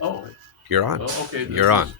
Oh, You're on. okay. This You're is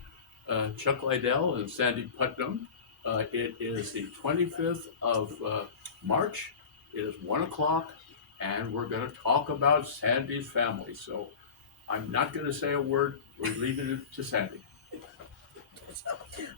on. Chuck Liddell and Sandy Putnam. It is the 25th of March. It is 1 o'clock, and we're going to talk about Sandy's family. So I'm not going to say a word. We're leaving it to Sandy.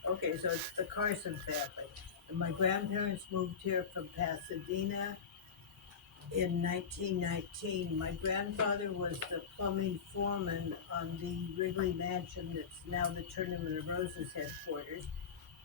Okay, so it's the Carson family. And my grandparents moved here from Pasadena in 1919. My grandfather was the plumbing foreman on the Wrigley Mansion that's now the Tournament of Roses headquarters.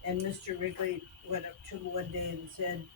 And Mr. Wrigley went up to him one day and said,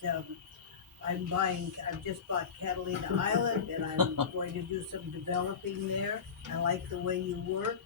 I've just bought Catalina Island and I'm going to do some developing there. I like the way you work.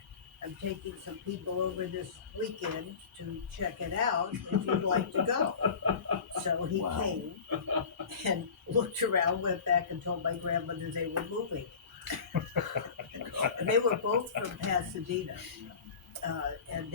I'm taking some people over this weekend to check it out if you'd like to go. So he came and looked around, went back and told my grandmother they were moving. And they were both from Pasadena. And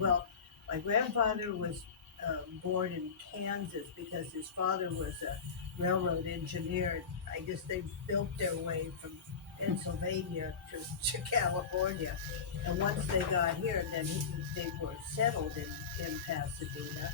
my grandfather was born in Kansas because his father was a railroad engineer. I guess they built their way from Pennsylvania to California. And once they got here, then they were settled in Pasadena.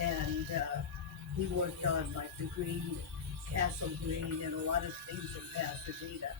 And he worked on like the Green, Castle Green, and a lot of things in Pasadena.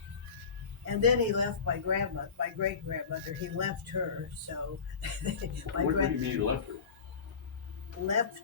And then he left my great grandmother. He left her, so my What do you mean you left her? left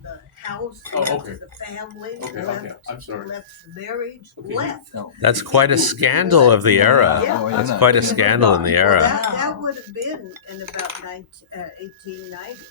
the house, Oh, left okay. the family, Okay, okay. I'm sorry. left the marriage, Okay. left. That's quite a scandal of the era. Yeah. That's quite a scandal in the Well, era. that would have been in about 1890,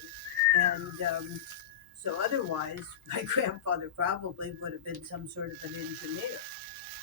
and so otherwise, my grandfather probably would have been some sort of an engineer,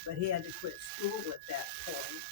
but he had to quit school at that point.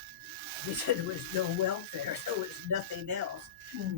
He said there was no welfare, there was nothing else.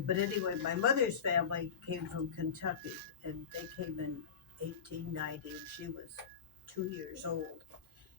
But anyway, my mother's family came from Kentucky, and they came in 1890, and she was 2 years old.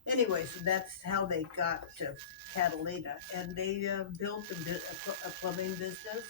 Anyway, so that's how they got to Catalina, and they built a plumbing business,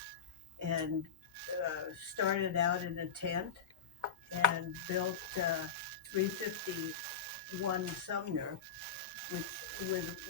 and started out in a tent, and built 351 Sumner, which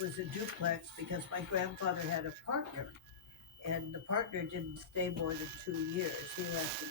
was a duplex because my grandfather had a partner, and the partner didn't stay more than 2 years. He left in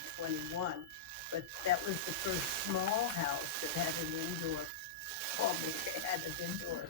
21, but that was the first small house that had an indoor plumbing. It had an indoor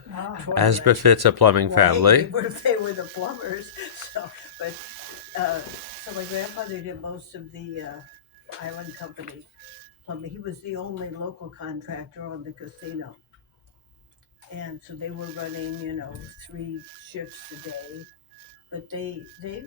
toilet. As befits a plumbing family. They were the plumbers. So my grandfather did most of the Island Company plumbing. He was the only local contractor on the casino. And so they were running, 3 shifts a day, but they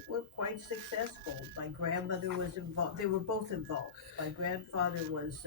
were quite successful. My grandmother was involved. They were both involved. My grandfather was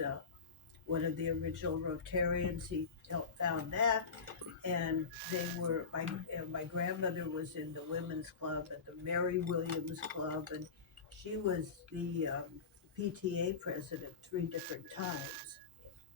one of the original Rotarians. He helped found that, and my grandmother was in the women's club at the Mary Williams Club, and she was the PTA president 3 different times.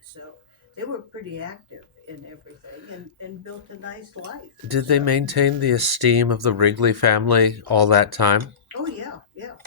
So they were pretty active in everything and built a nice life. Did they maintain the esteem of the Wrigley family all that time? Oh, yeah, yeah.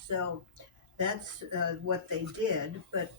So that's what they did, but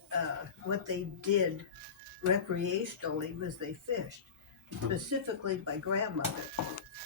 what they did recreationally was they fished, specifically my grandmother.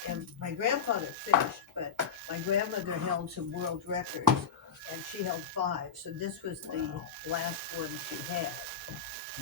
And my grandfather fished, but my grandmother held some world records, and she held 5. So this was the last one she had.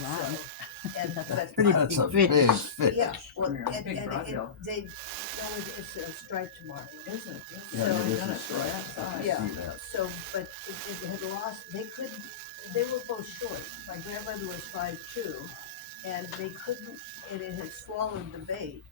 Wow. So, That's pretty That's a big big fish. fish. yeah, well, Yeah. and Big it's a striped marlin. Is it? Yeah, So- it is Done a it for stripe. that size. Yeah. I see that. So, but it had lost. They were both short. My grandmother was 5'2", and they couldn't. And it had swallowed the bait.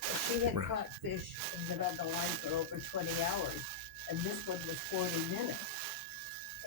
But she had Right. caught fish and been on the line for over 20 hours, and this one was 40 minutes.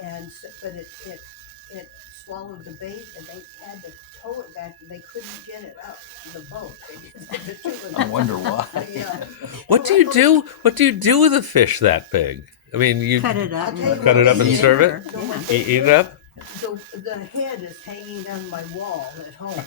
And so, but it swallowed the bait, and they had to tow it back, and they couldn't get it up to the boat. The two of I them. wonder why. Yeah. What do you do? What do you do with a fish that big? I mean, you Cut it up. I'll tell you cut it up and what, serve it. Yeah. Eat it up. The head is hanging on my wall at home,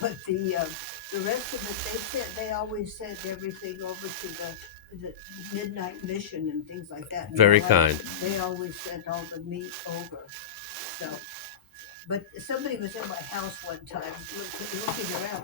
but the rest of it, they always sent everything over to the midnight mission and things like that. And Very all kind. They always sent all the meat over. So, but somebody was in my house one time looking around,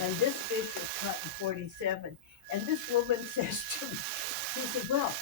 and this fish was caught in 47. And this woman says to me, she said, well,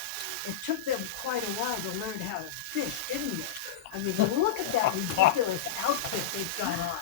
it took them quite a while to learn how to fish, didn't it? I mean, look at that ridiculous outfit they've got on.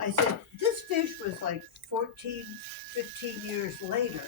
I said, this fish was like 14, 15 years later.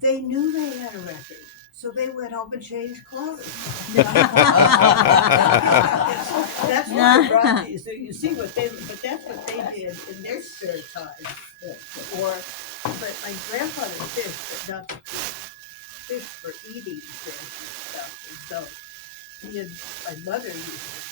They knew they had a record, so they went home and changed clothes. That's why I brought these. So you see but that's what they did in their spare time. But my grandfather fished, but not fish for eating fish and stuff. And so he and my mother used to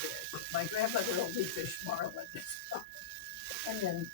fish. My grandmother only fished marlin. And then,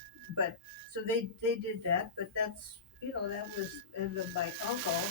so they did that, but that's, that was, and then my uncle,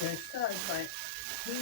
their son, he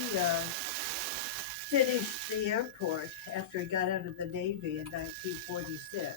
finished the airport after he got out of the Navy in 1946.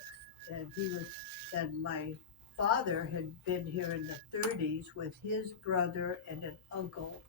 And my father had been here in the 30s with his brother and an uncle,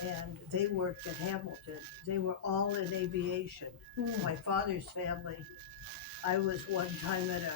and they worked at Hamilton. They were all in aviation. My father's family, I was one time at a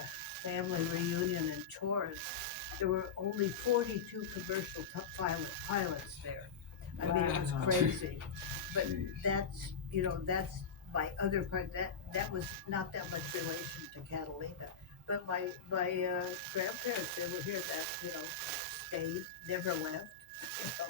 family reunion in Torrance. There were only 42 commercial pilots there. I mean, it was crazy. But that's my other part. That was not that much relation to Catalina. But my grandparents, they were here stayed, never left.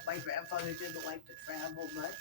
My grandfather didn't like to travel much,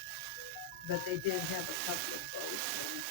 but they did have a couple of boats. And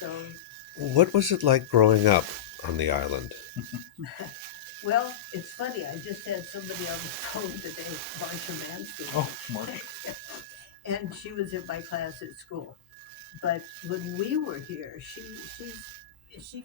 so, What was it like growing up on the island? well, it's funny. I just had somebody on the phone today, Marsha Mansfield. Oh, Marsha. And she was in my class at school. But when we were here, she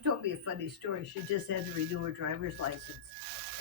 told me a funny story. She just had to renew her driver's license.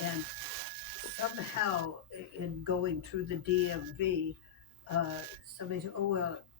And somehow in going through the DMV, somebody said,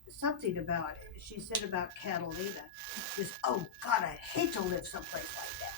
something about it. She said about Catalina. Just, oh God, I hate to live someplace like that.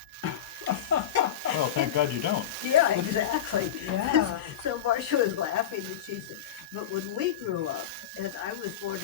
Well, thank God you don't. Yeah, exactly. Yeah. So Marcia was laughing and she said, but when we grew up, and I was born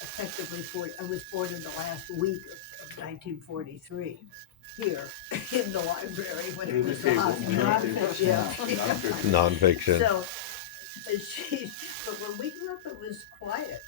effectively I was born in the last week of 1943 here in the library when it was the hospital. Yeah. Nonfiction. So, but when we grew up, it was quiet.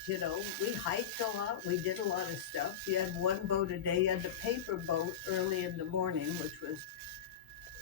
We hiked a lot. We did a lot of stuff. You had one boat a day. You had the paper boat early in the morning, which was,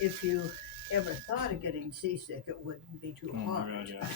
if you ever thought of getting seasick, it wouldn't be too hard. My God, yeah.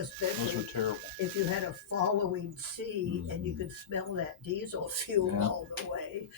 Especially Those were terrible. if you had a following sea and you could smell that diesel fuel all the way.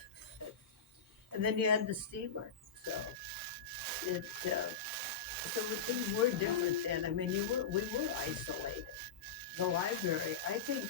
And then you had the steamer. So things were different then. I mean, we were isolated. The library, I think,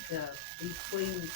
between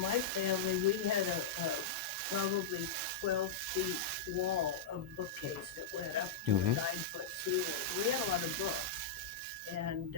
my family, we had a probably 12-feet wall of bookcase that went up to a 9-foot ceiling. We had a lot of books. And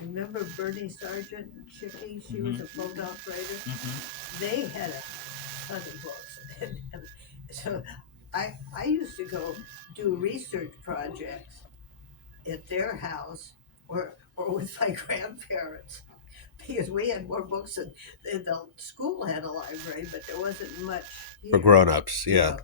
remember Bernie Sargent and Chicky? She was a phone operator. They had a ton of books. And so I used to go do research projects at their house or with my grandparents, because we had more books than the school had a library, but there wasn't much here. For grown-ups, yeah.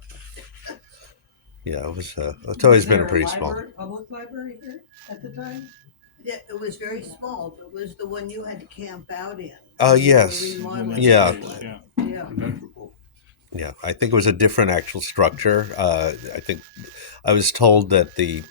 Yeah, it was. It's always been a pretty small. Public library here at the time? Yeah, it was very small, but it was the one you had to camp out in. Oh, They were yes. remodeling Yeah. that one. Yeah. Yeah. Yeah, I think it was a different actual structure. I think I was told that the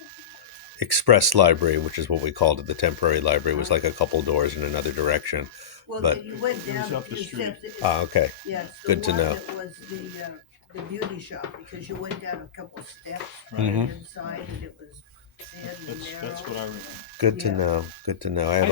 express library, which is what we called it, the temporary library, was like a couple doors in another direction. Well, But- then you went It was down up a the few street. steps. Okay. Yeah, it's the Good to one know. that was the beauty shop, because you went down a couple steps Mhm. inside and it was thin and narrow. That's what I remember. Good to Yeah. know. Good to know. I have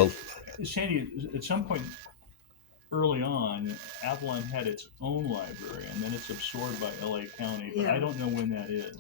a. Sandy, at some point early on, Avalon had its own library, and then it's absorbed by LA County, but I Yeah. don't know when that is.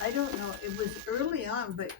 I don't know, it was early on, but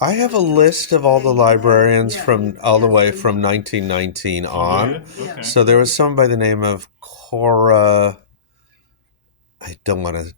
I have a list of all the librarians Yeah, from all the yes, way you from do. 1919 on. Yeah, Yeah. okay. So there was some by the name of Cora. I don't want to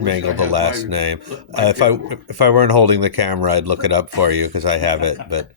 mangle the last name. If I weren't holding the camera, I'd look it up for you because I have it. But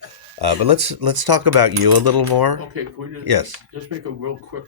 let's talk about you a little more. Okay, can we Yes. just make a real quick,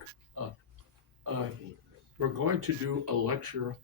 we're going to do a lecture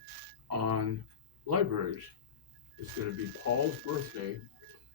on libraries. It's going to be Paul's birthday,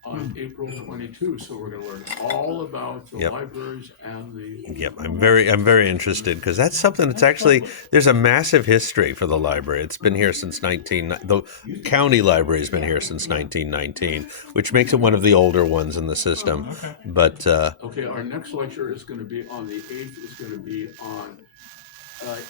on April 22. So we're going to learn all about the Yep. libraries and the. Yep, I'm very interested because that's something that's actually there's a massive history for the library. It's been here since the county library has been here since 1919, which makes it one of the older ones in the system. Okay. But Okay, our next lecture is going to be on the 8th. It's going to be on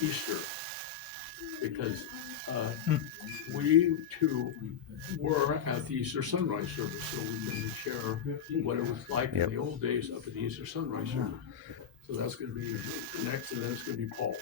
Easter, because we too were at the Easter sunrise service, so we can share what it was like Yep. in the old days up at the Easter sunrise service. So that's going to be next, and then it's going to be Paul.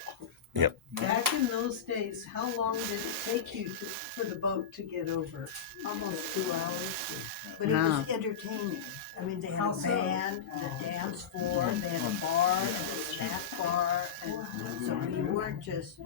yep, Back in those days, how long did it take you for the boat to get over? Almost 2 hours, but it Wow. was entertaining. I mean, they had How a so? band, and a dance floor, they had a bar, and a snack bar, and so you weren't just,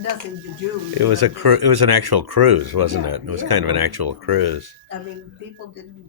nothing to do. it was it was an actual cruise, wasn't it? It was kind of an actual cruise. I mean, people didn't,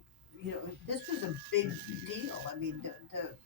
this was a big deal. I mean,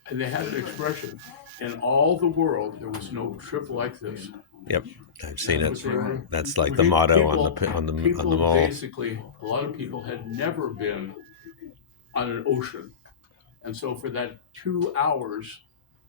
And they had an expression: in all the world, there was no trip like this. Yep, I've seen That's it. what they were- That's like the motto on the People mall. basically, a lot of people had never been on an ocean, and so for that 2 hours,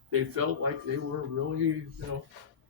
they felt like they were really,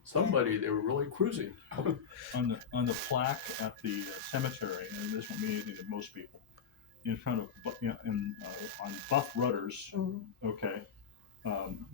somebody. They were really cruising. On the plaque at the cemetery, and this won't mean anything to most people, in front of on Buff Rudder's, Mhm. okay,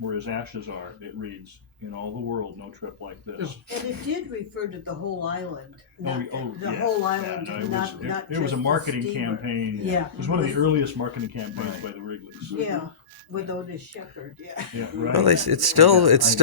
where his ashes are, it reads, "In all the world, no trip like this." and it did refer to the whole island, not, the yeah, whole island, yeah, no, not it just was a the marketing steamer. campaign. Yeah. It was one of the earliest marketing campaigns by the Wrigley's. Yeah, with Otis Shepherd, yeah. Yeah, right. Well, it's I still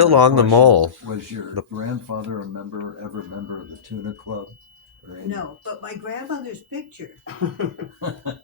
got a on the question. mole. Was your grandfather ever a member of the Tuna Club? Or any- No, but my grandmother's picture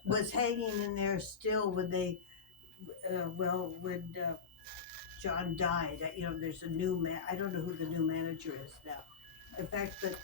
was hanging in there still when they, when John died. There's a new man. I don't know who the new manager is now. In fact, but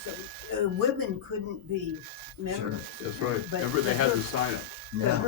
so women couldn't be members. That's right. But- Remember, they had to sign it. But Yeah.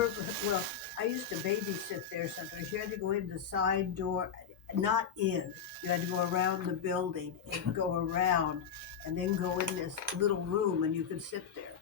well, I used to babysit there sometimes. You had to go in the side door, not in. You had to go around the building and go around, and then go in this little room, and you could sit there.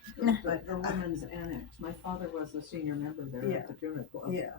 But The women's annex. My father was a senior member there Yeah. at the Tuna Club. yeah,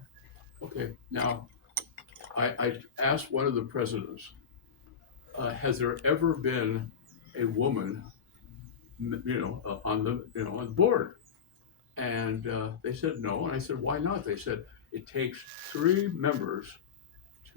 Okay, now, I asked one of the presidents, has there ever been a woman, on the board? And they said no, and I said, why not? They said, it takes 3 members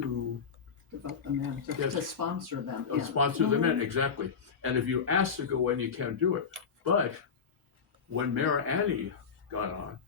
to To vote them in, Yes. to sponsor them. in. sponsor them in, exactly. And if you ask to go in, you can't do it. But when Mayor Annie got on,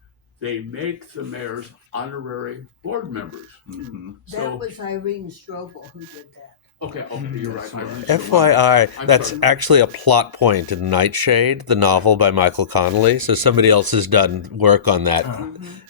they make the mayors honorary board members. Mhm. that So, was Irene Strobel who did that. okay, you're right. That's I right. reached the one. FYI, I'm that's sorry. actually a plot point in Nightshade, the novel by Michael Connelly. So somebody else has done work on that,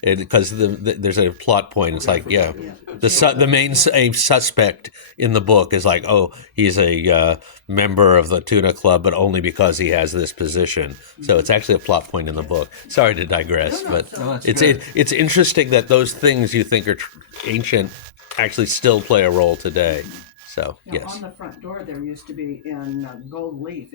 because there's a plot point. It's like, yeah, the main suspect in the book is like, oh, he's a member of the Tuna Club, but only because he has this position. So it's actually a plot point in the book. Sorry to digress, but No, that's it's good. it's interesting that those things you think are ancient actually still play a role today. So Now, yes. on the front door, there used to be in gold leaf,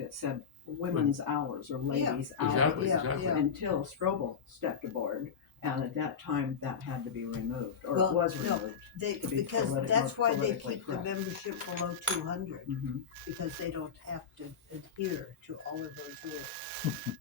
it said women's hours or ladies' Exactly, hours. exactly. Yeah. Until Strobel stepped aboard. And at that time, that had to be removed, or Well, it was no, removed. To be because politi- that's more why they politically keep the correct. membership below 200, Mhm. because they don't have to adhere to all of those rules.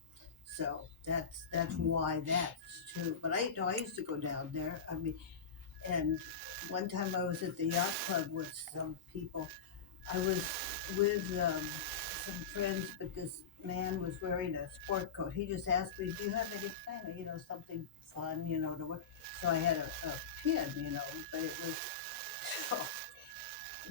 So that's why that's too. But I used to go down there. I mean, and one time I was at the yacht club with some people. I was with some friends, but this man was wearing a sport coat. He just asked me, "Do you have any kind of something fun, to work?" So I had a pin, but it was so.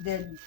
Then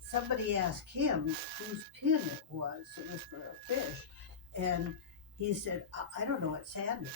somebody asked him whose pin it was. It was for a fish, and he said, I don't know, it's Sandy."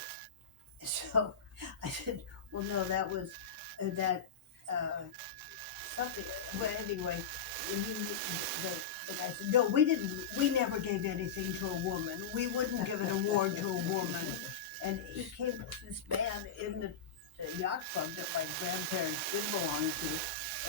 So I said, "Well, no, that was that something." But anyway, the guy said, "No, we never gave anything to a woman. We wouldn't give an award to a woman." And he came, this man in the yacht club that my grandparents did belong to,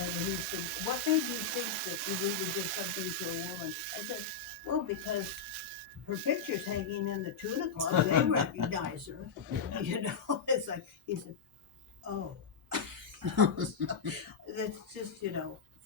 and he said, "What made you think that we would give something to a woman?" I said, "Well, because her picture's hanging in the tuna club. They recognize her. You know, it's like, he said, oh. That's just,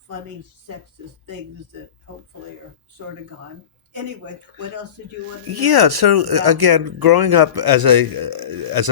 funny sexist things that hopefully are sort of gone. Anyway, what else did you want to know? Yeah. So About- again, growing up as an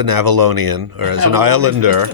Avalonian or as an Islander,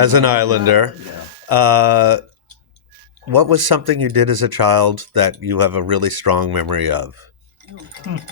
as an Islander, what was something you did as a child that you have a really strong memory of? Oh, God.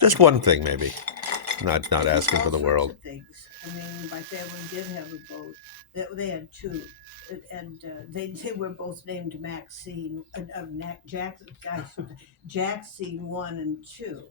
Just one thing, maybe. Not I did asking all for the sorts world. of things. I mean, my family did have a boat. They had two, and they were both named Maxine. Jackson 1 and 2,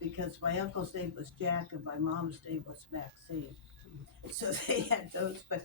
because my uncle's name was Jack and my mom's name was Maxine. So they had those, but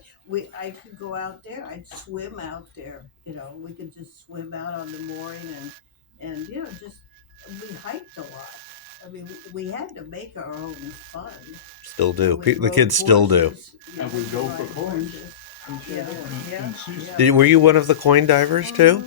I could go out there. I'd swim out there. We could just swim out on the mooring and just we hiked a lot. I mean, we had to make our own fun. Still do. We The rode kids still do. horses, And we go for ride coins. horses. sure Yeah, did. yeah. And Cecil- Yeah. Were you one of the coin divers too?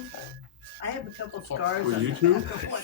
I have a couple scars Were on you the too? back of one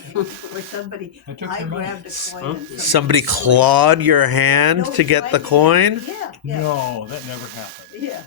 where somebody, I took I your money. grabbed a coin and Somebody clawed your hand No, to get the tried coin? Yeah, yeah. No, that never happened. Yeah.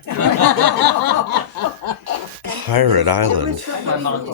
Pirate Island.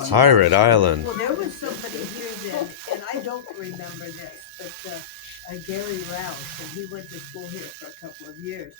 Pirate Island. Well, there was somebody here then, and I don't remember this, but Gary Rouse, and he went to school here for a couple of years,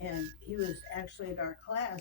and he was actually in our class.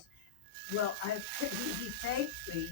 Well, he thanked me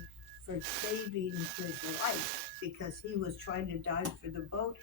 for saving his life because he was trying to dive for the boat.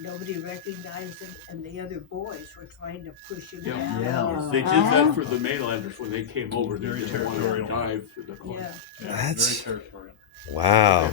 Nobody recognized him, and the other boys were trying to push him Yeah. down. Yeah. They did that for the mainlanders when they came over. They Very didn't want to territorial. dive to the coin. Yeah. Yeah, That's- very territorial. Wow.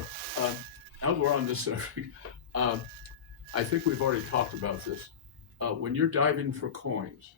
Now we're on this subject. I think we've already talked about this. When you're diving for coins,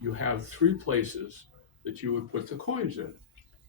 you have three places that you would put the coins in.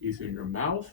Either in your mouth,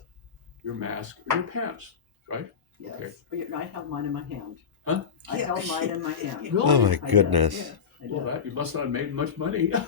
your mask, or your pants, right? Yes. Okay. But I held mine in my hand. Huh? I held mine in my hand. Oh my I did, goodness. yeah, I did. Well, that you must not have made much money. Well,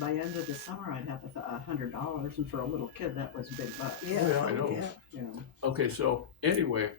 by end of the summer, I'd have $100, and for a little kid, that was big bucks. Yeah, Oh, yeah, I know. yeah. You know. Okay, so anyway,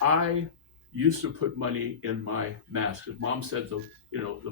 I used to put money in my mask. As Mom said, the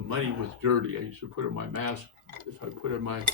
money was dirty. I used to put it in my mask. If I put it in my,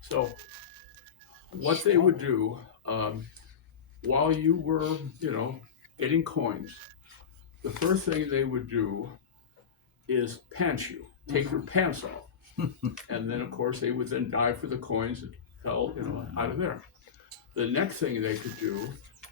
so what they would do while you were, getting coins, the first thing they would do is pants you, take your pants off, and then of course they would then dive for the coins that fell, out of there. The next thing they could do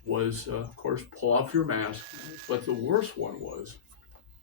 was, of course, pull off your mask. But the worst one was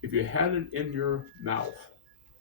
if you had it in your mouth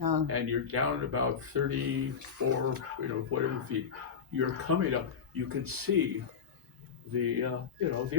and you're down at about 34, whatever feet, you're coming up, you can see the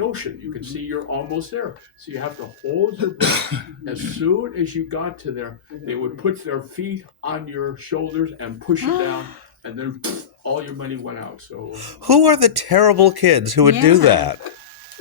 ocean. You can see you're almost there. So you have to hold your breath. As soon as you got to there, they would put their feet on your shoulders and push you down, and then all your money went out. So Who are the terrible kids who would do Yeah. that?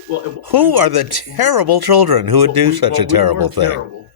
well, Who are the terrible children who would do such a we terrible weren't thing? terrible,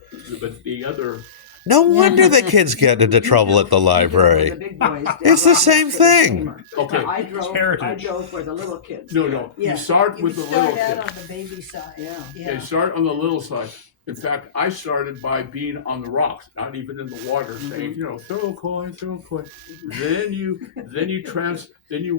but the other. No wonder the kids get into trouble at the The library. big boys did. It's the Right same next to thing. steamer. Okay. I drove Heritage. where the little kids. No, did. no. Yeah. You start with the would little start kids. out on the baby side. Yeah. They start on the little side. In fact, I started by being on the rocks, not even in the water, saying, throw a coin, throw a coin. Then you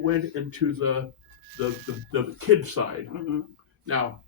went into the kid side. Mhm. Now,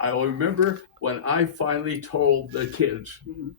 I remember when I finally told the kids, Mhm.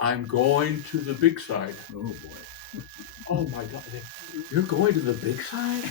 I'm going to the big side. Oh boy. Oh my God, you're going to the big side?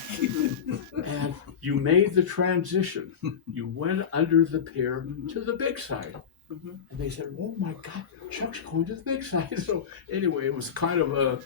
And you made the transition. You went under the pier to the big side. Mhm. And they said, oh my God, Chuck's going to the big side. So anyway, it was kind of a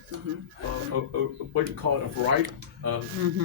what do you call it, a fright. And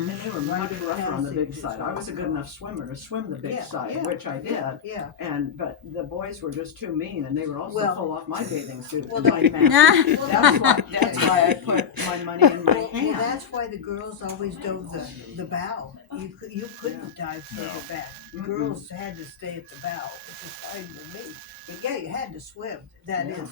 they were much rougher on the big side. I was a good enough swimmer to swim the big Yeah, side, yeah. which I did. Yeah. But the boys were just too mean, and they would also Well- pull off my bathing suit Well, and my mask. Well, That's why I put my money in my Well, hand. that's why the girls always dove the bow. You couldn't dive further back. Mm-mm. Girls had to stay at the bow, which is fine with me. But yeah, you had to swim. That Yeah. is,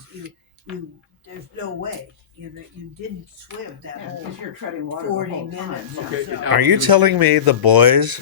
you. There's no way you didn't swim that Yeah, whole because you're treading water 40 the whole time. minutes. Yeah. Okay, So- now- Are you telling me the boys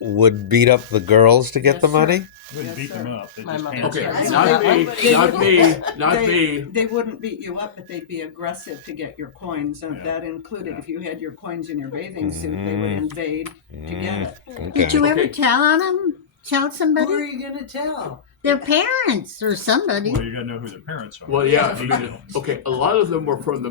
would beat up the girls to get Yes, the sir. money? They wouldn't Yes, beat them sir. up. They My just mother hands Okay, That's them. not me, not me, not they, me. They wouldn't beat you up, but they'd be aggressive to get your coins, and Yeah. that included Yeah. if you had your coins in your bathing suit, they would invade to get it. Okay. Did you ever Okay. tell on them? Tell Who are somebody? you gonna tell? Their parents or somebody. Well, you gotta know who the parents are. Well, yeah, You I know. mean, okay, a lot of them were from the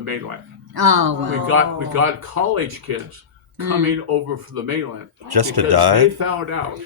mainland. Oh, We well. got college kids coming over from the mainland. Just to because die? They found out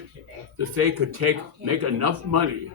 that they could make enough money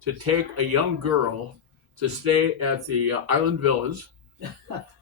to take a young girl to stay at the island villas,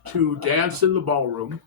to dance in the ballroom,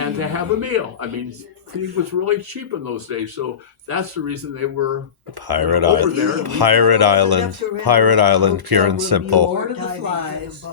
and to have a meal. I mean, food was really cheap in those days, so that's the reason they were Pirate over Island. there. Pirate Island. Pirate Island, pure and simple. Lord of the Flies.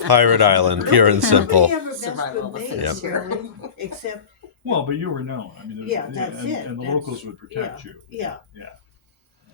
Pirate Island, pure and simple. Nobody ever messed Survival with of me, the really, except, Well, but you were known. I mean, Yeah, that's and, it. and the That's- locals would protect you. yeah, Yeah.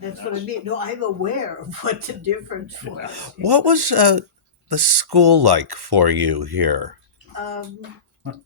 that's what I mean. No, I'm aware of what the difference Yeah. was. What was the school like for you here?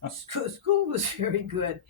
School was very good.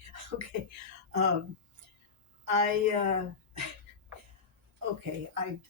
Okay, I'm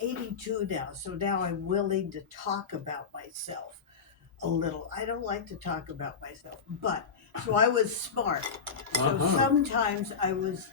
82 now, so now I'm willing to talk about myself a little. I don't like to talk about myself, but so I was smart. So Uh-huh. sometimes I was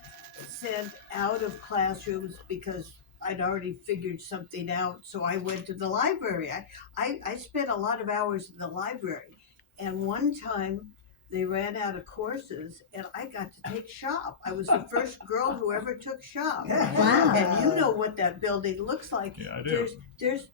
sent out of classrooms because I'd already figured something out. So I went to the library. I spent a lot of hours in the library, and one time they ran out of courses, and I got to take shop. I was the first girl who ever took shop. Wow. And you know what that building looks like. Yeah, I do. There's there's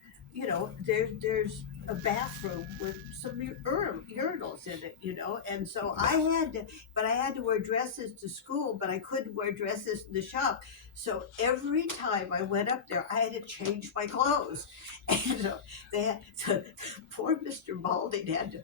a bathroom with some urinals in it, and so I had to wear dresses to school, but I couldn't wear dresses in the shop. So every time I went up there, I had to change my clothes, and poor Mr. Balding had to,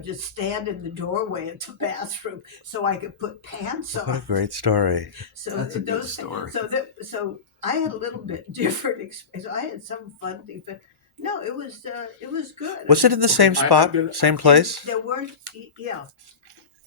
just stand in the doorway at the bathroom so I could put pants What a on. great story. So That's a good story. So I had a little bit different experience. I had some fun things, but no, it was good. Was it in the same I'm spot, gonna- same place? There weren't, yeah.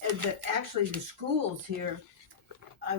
And actually, the schools here,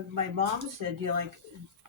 my mom said,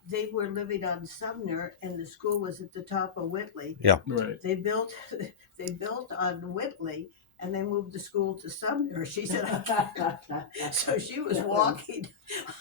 they were living on Sumner, and the school was at the top of Whitley. Right. They built on Whitley, and they moved the school to Sumner. She said, so she was walking.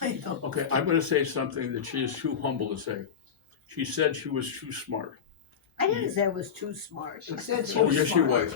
I know. Okay, I'm going to say something that she is too humble to say. She said she was too smart. I didn't say I was too smart. She said she Oh, was yes, she smart.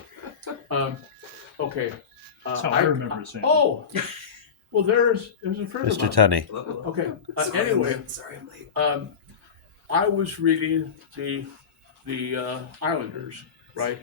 was. Okay. That's how I remember saying. Oh, well, there's a friend of Mr. mine. Tunney. Okay. Sorry, Anyway, I'm late. Sorry, I'm late. I was reading the Islanders, right,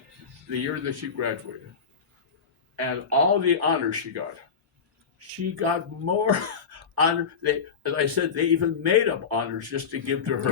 the year that she graduated, and all the honors she got. She got more honor. As I said, they even made up honors just to give to her.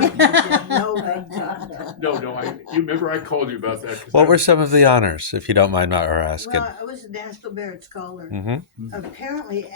No, they didn't. No, you remember I called you about that. 'cause What I- were some of the honors, if you don't mind our asking? Well, I was a National Merit Scholar. Mm-hmm. Apparently,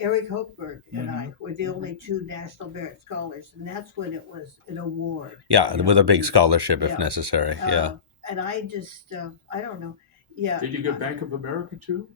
Eric Hochberg and I were the only two National Merit Scholars, and that's when it was an award. Yeah, and with a big scholarship if Yeah. necessary. Yeah. And I just, I don't know. Yeah. Did you get Bank of America too?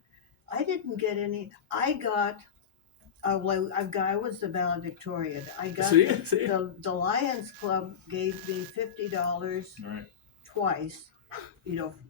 I didn't get any. I got. I was the valedictorian. I got See? the Lions Club gave me $50 Right. twice.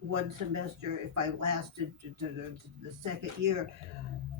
One semester if I lasted to the second year.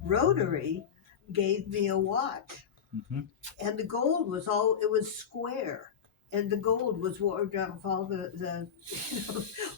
Rotary gave me a watch, Mm-hmm. and the gold was it was square, and the gold was wore off all the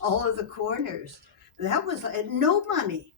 all of the corners. That was and no money.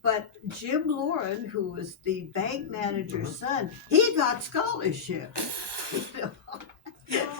But Jim Lauren, who was the bank manager's son, he got scholarship.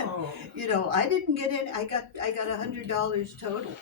Oh. I didn't get in. I got $100 total.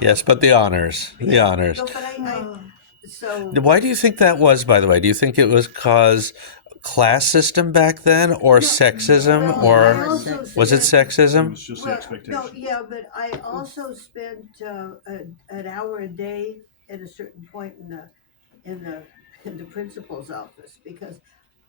Yes, but the honors. The honors. No, but so Why do you think that was, by the way? Do you think it was cause class system back then or sexism well, I or also was it spent- It sexism? was just the expectation. No, yeah, but I also spent an hour a day at a certain point in the principal's office because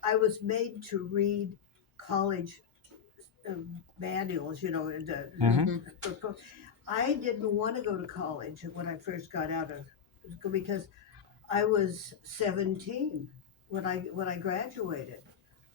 I was made to read college manuals. I didn't want to go to college when I first got out of because I was 17. when I graduated,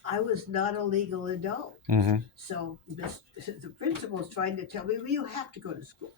I was not a legal adult. Mm-hmm. So the principal's trying to tell me, well, you have to go to school.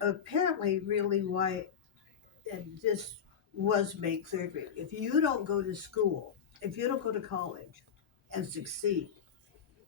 Apparently, really, why and this was made clear to me. If you don't go to school, if you don't go to college and succeed,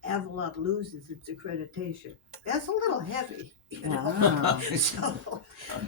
Avalon loses its accreditation. That's a little heavy, you know. Wow.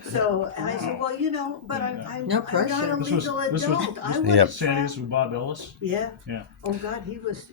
So, and I said, well, you know, but I'm No not a pressure. This was- legal this was- adult. I Yep. want to Sandy, this was Bob Ellis. Yeah. Yeah. Oh God, he was,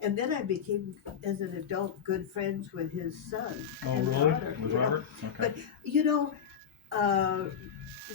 and then I became, as an adult, good friends with his son. Oh, and really? daughter, With you know. Robert? Okay. But you know,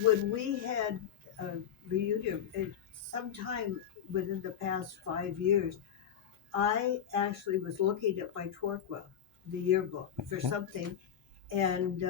when we had a reunion, sometime within the past 5 years, I actually was looking at my Torquil, the yearbook, for something, and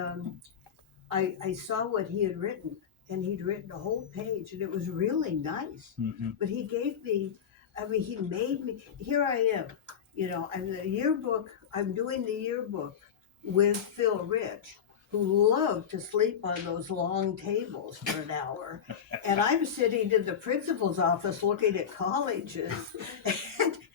I saw what he had written, and he'd written a whole page, and it was really nice. Mhm. But he gave me, I mean, he made me, here I am, you know, I'm the yearbook, I'm doing the yearbook with Phil Rich, who loved to sleep on those long tables for an hour. And I'm sitting in the principal's office looking at colleges.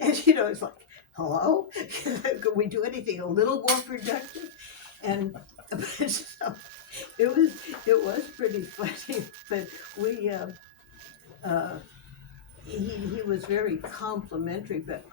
And you know, it's like, hello? Could we do anything a little more productive? And so it was pretty funny, but we, he was very complimentary, but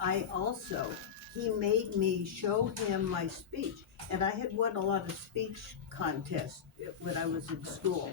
he made me show him my speech. And I had won a lot of speech contests when I was in school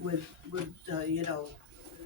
with you know,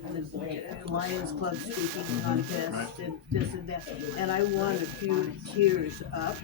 the Lions Club speaking contest and this and that. And I won a few tiers up.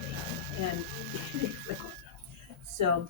And so,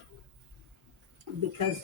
because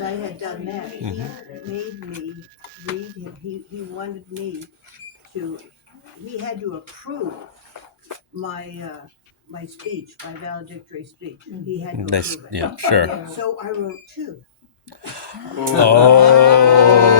I had done that, he made me read him. He wanted me to. He had to approve my speech, my valedictory speech. He had to Nice. approve it. Yeah, sure. So I wrote 2. Oh.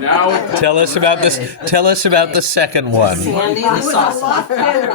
Now Tell us about this. Tell us about the second one. Sandy I the was a lot saucer. better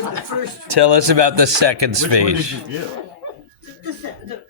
than the first one. Tell us about the second Which one did speech. you do?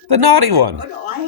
The naughty one. Oh, no, I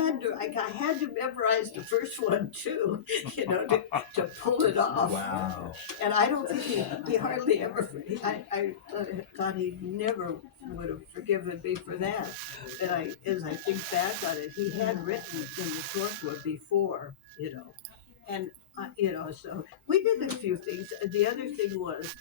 had to memorize the first one too, you know, to pull it off. Wow. And I don't think he hardly ever, I thought he never would have forgiven me for that. And as I think back on it, he had written in the Torquil before, you know. And, you know, so we did a few things. The other thing was,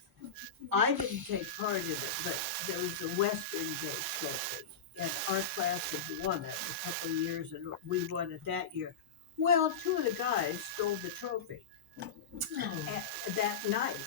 I didn't take part in it, but there was the Western Day trophy. And our class had won it a couple of years, and we won it that year. Well, 2 of the guys stole the trophy that night.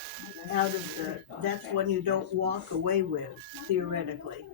That's one you don't walk away with, theoretically.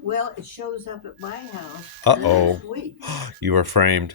Well, it shows up at my house Uh-oh. this week. You were framed.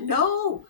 No,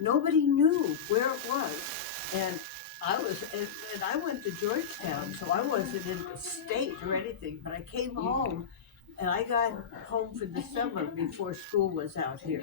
nobody knew where it was, and I went to Georgetown, so I wasn't in the state or anything. But I came home. And I got home for the summer before school was out here.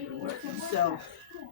So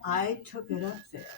I took it up there.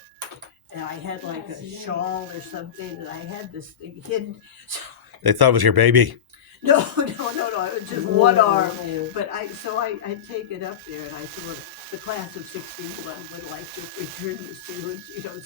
And I had like a shawl or something, and I had this thing hidden. They thought it was your baby. No, it was just one arm. But I take it up there, and I sort of, the class of 61 would like to return the students, you know,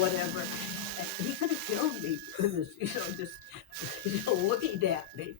whatever. And he could have killed me for this, you know, just looking at me.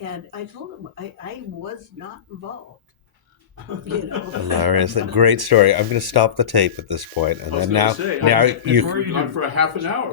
And I told him I was not involved. You know. Hilarious. A great story. I'm going to stop the tape at this point, and I was then gonna now say, now it's you gone for a half an hour.